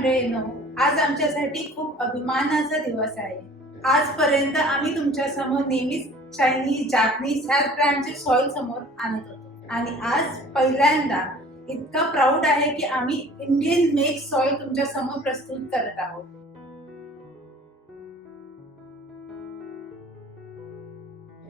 मंडळींनो, आज आमच्यासाठी खूप अभिमानाचा दिवस आहे. आजपर्यंत आम्ही तुमच्या समोर नेहमीच चायनीज, जापनीज ह्या ब्रँडचे सॉइल समोर आणत होतो आणि आज पहिल्यांदा इतका प्राऊड आहे की आम्ही इंडियन मेक सॉइल तुमच्या समोर प्रस्तुत करत आहोत.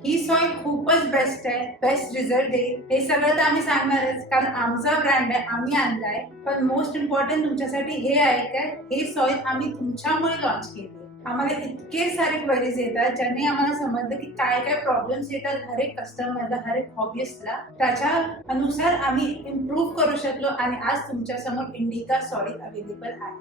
ही सॉइल खूपच बेस्ट आहे, बेस्ट रिझल्ट देईल. हे सगळं तर आम्ही सांगणारच, कारण आमचा ब्रँड आहे, आम्ही आणलाय. पण मोस्ट इम्पॉर्टंट तुमच्यासाठी हे आहे काय, हे सॉइल आम्ही तुमच्यामुळे लॉन्च केली. आम्हाला इतके सारे क्वेरीज येतात, ज्याने आम्हाला समजलं की काय काय प्रॉब्लेम्स येतात हर एक कस्टमरला, हर एक हॉबिस्टला. त्याच्या अनुसार आम्ही इम्प्रूव्ह करू शकलो आणि आज तुमच्या समोर इंडिका सॉइल अवेलेबल आहे.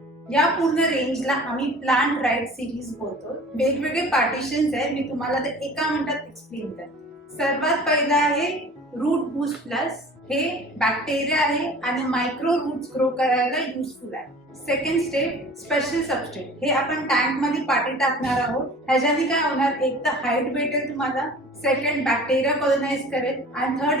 या पूर्ण रेंजला आम्ही प्लांट राईट सिरीज बोलतो. वेगवेगळे पार्टिशन्स आहेत, मी तुम्हाला ते एका मिनिटात एक्सप्लेन करते. सर्वात पहिला आहे रूट बूस्ट प्लस. हे बॅक्टेरिया आहे आणि मायक्रो रूट्स ग्रो करायला युजफुल आहे. Second step special substrate. हे आपण टँक मध्ये पाटी टाकणार आहोत. ह्याच्याने काय होणार, एक तर हाईट भेटेल तुम्हाला, सेकंड बॅक्टेरिया कॉलोनाइज करेल आणि थर्ड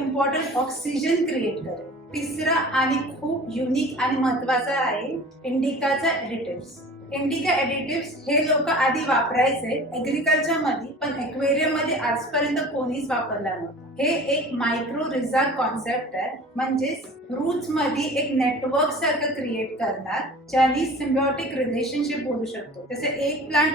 इम्पॉर्टंट ऑक्सिजन क्रिएट करेल. तिसरा आणि खूप युनिक आणि महत्वाचा आहे इंडिकाचा एडिटिव्स. इंडिका एडिटिव्स हे लोक आधी वापरायचे ऍग्रिकल्चर मध्ये, पण एक्वेरियम मध्ये आजपर्यंत कोणीच वापरला नव्हता. हे एक मायक्रो रिझर्व कॉन्सेप्ट आहे, म्हणजेच रूट्स मध्ये एक नेटवर्क सारखं क्रिएट करणार, ज्याने सिम्बियोटिक रिलेशनशिप बोलू शकतो. जसे एक प्लांट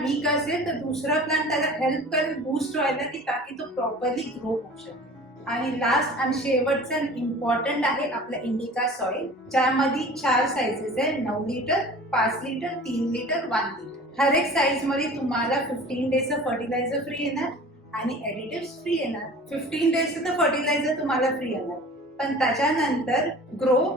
वीक असेल तर दुसरा प्लांट त्याला हेल्प करेल बूस्ट व्हायला, की ताकी तो प्रॉपरली ग्रो होऊ शकेल. आणि लास्ट आणि शेवटचा इम्पॉर्टंट आहे आपला इंडिका सॉइल, ज्यामध्ये 4 साइजेस आहे, 9 लिटर, 5 लिटर, 3 लिटर, 1 लिटर. हर एक साइज मध्ये तुम्हाला 15 डेजचं फर्टिलायझर फ्री येणार आणि एडिटिव्स फ्री येणार. 15 डेजचं तर फर्टिलायझर तुम्हाला फ्री येणार, पण त्याच्यानंतर ग्रो,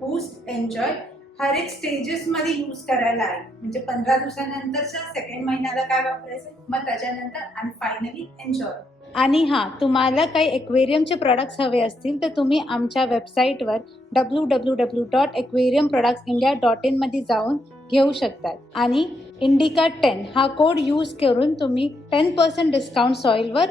बूस्ट, एन्जॉय हर एक स्टेजेस मध्ये यूज करायला आहे. म्हणजे 15 दिवसानंतरच्या सेकंड महिन्याला काय वापरायचं, मग त्याच्यानंतर आणि फायनली एन्जॉय. आणि हां, तुम्हाला काही एक्वेरियमचे प्रोडक्ट्स हवे असतील तर तुम्ही आमच्या वेबसाईटवर www.aquariumproductsindia.in मध्ये जाऊन घेऊ शकतात. आणि इंडिका 10 हा कोड यूज करून तुम्ही 10% डिस्काउंट सॉइलवर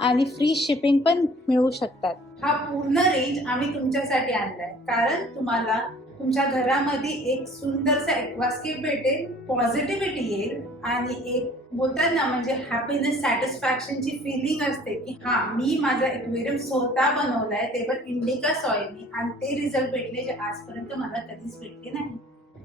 आणि फ्री शिपिंग पण मिळवू शकतात. हा पूर्ण रेंज आम्ही तुमच्यासाठी आणलाय, कारण तुम्हाला तुमच्या घरामध्ये एक सुंदरसा एक्वास्केप भेटेल, पॉझिटिव्हिटी येईल आणि एक बोलतात ना, म्हणजे हॅपीनेस, सॅटिस्फॅक्शनची फिलिंग असते की हा, मी माझा एक्वेरियम स्वतः बनवलाय, ते पण इंडिका सॉइलनी, आणि ते रिझल्ट भेटले जे आजपर्यंत मला कधीच भेटले नाही.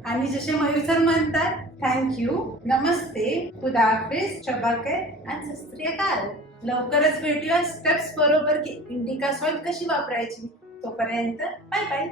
आणि जसे मयूर सर म्हणतात, थँक्यू, नमस्ते, खुदाहाफिज, शबाखैर आणि सत श्री अकाल. लवकरच भेटूया स्टेप्स बरोबर की इंडिका सॉइल कशी वापरायची. तोपर्यंत बाय बाय.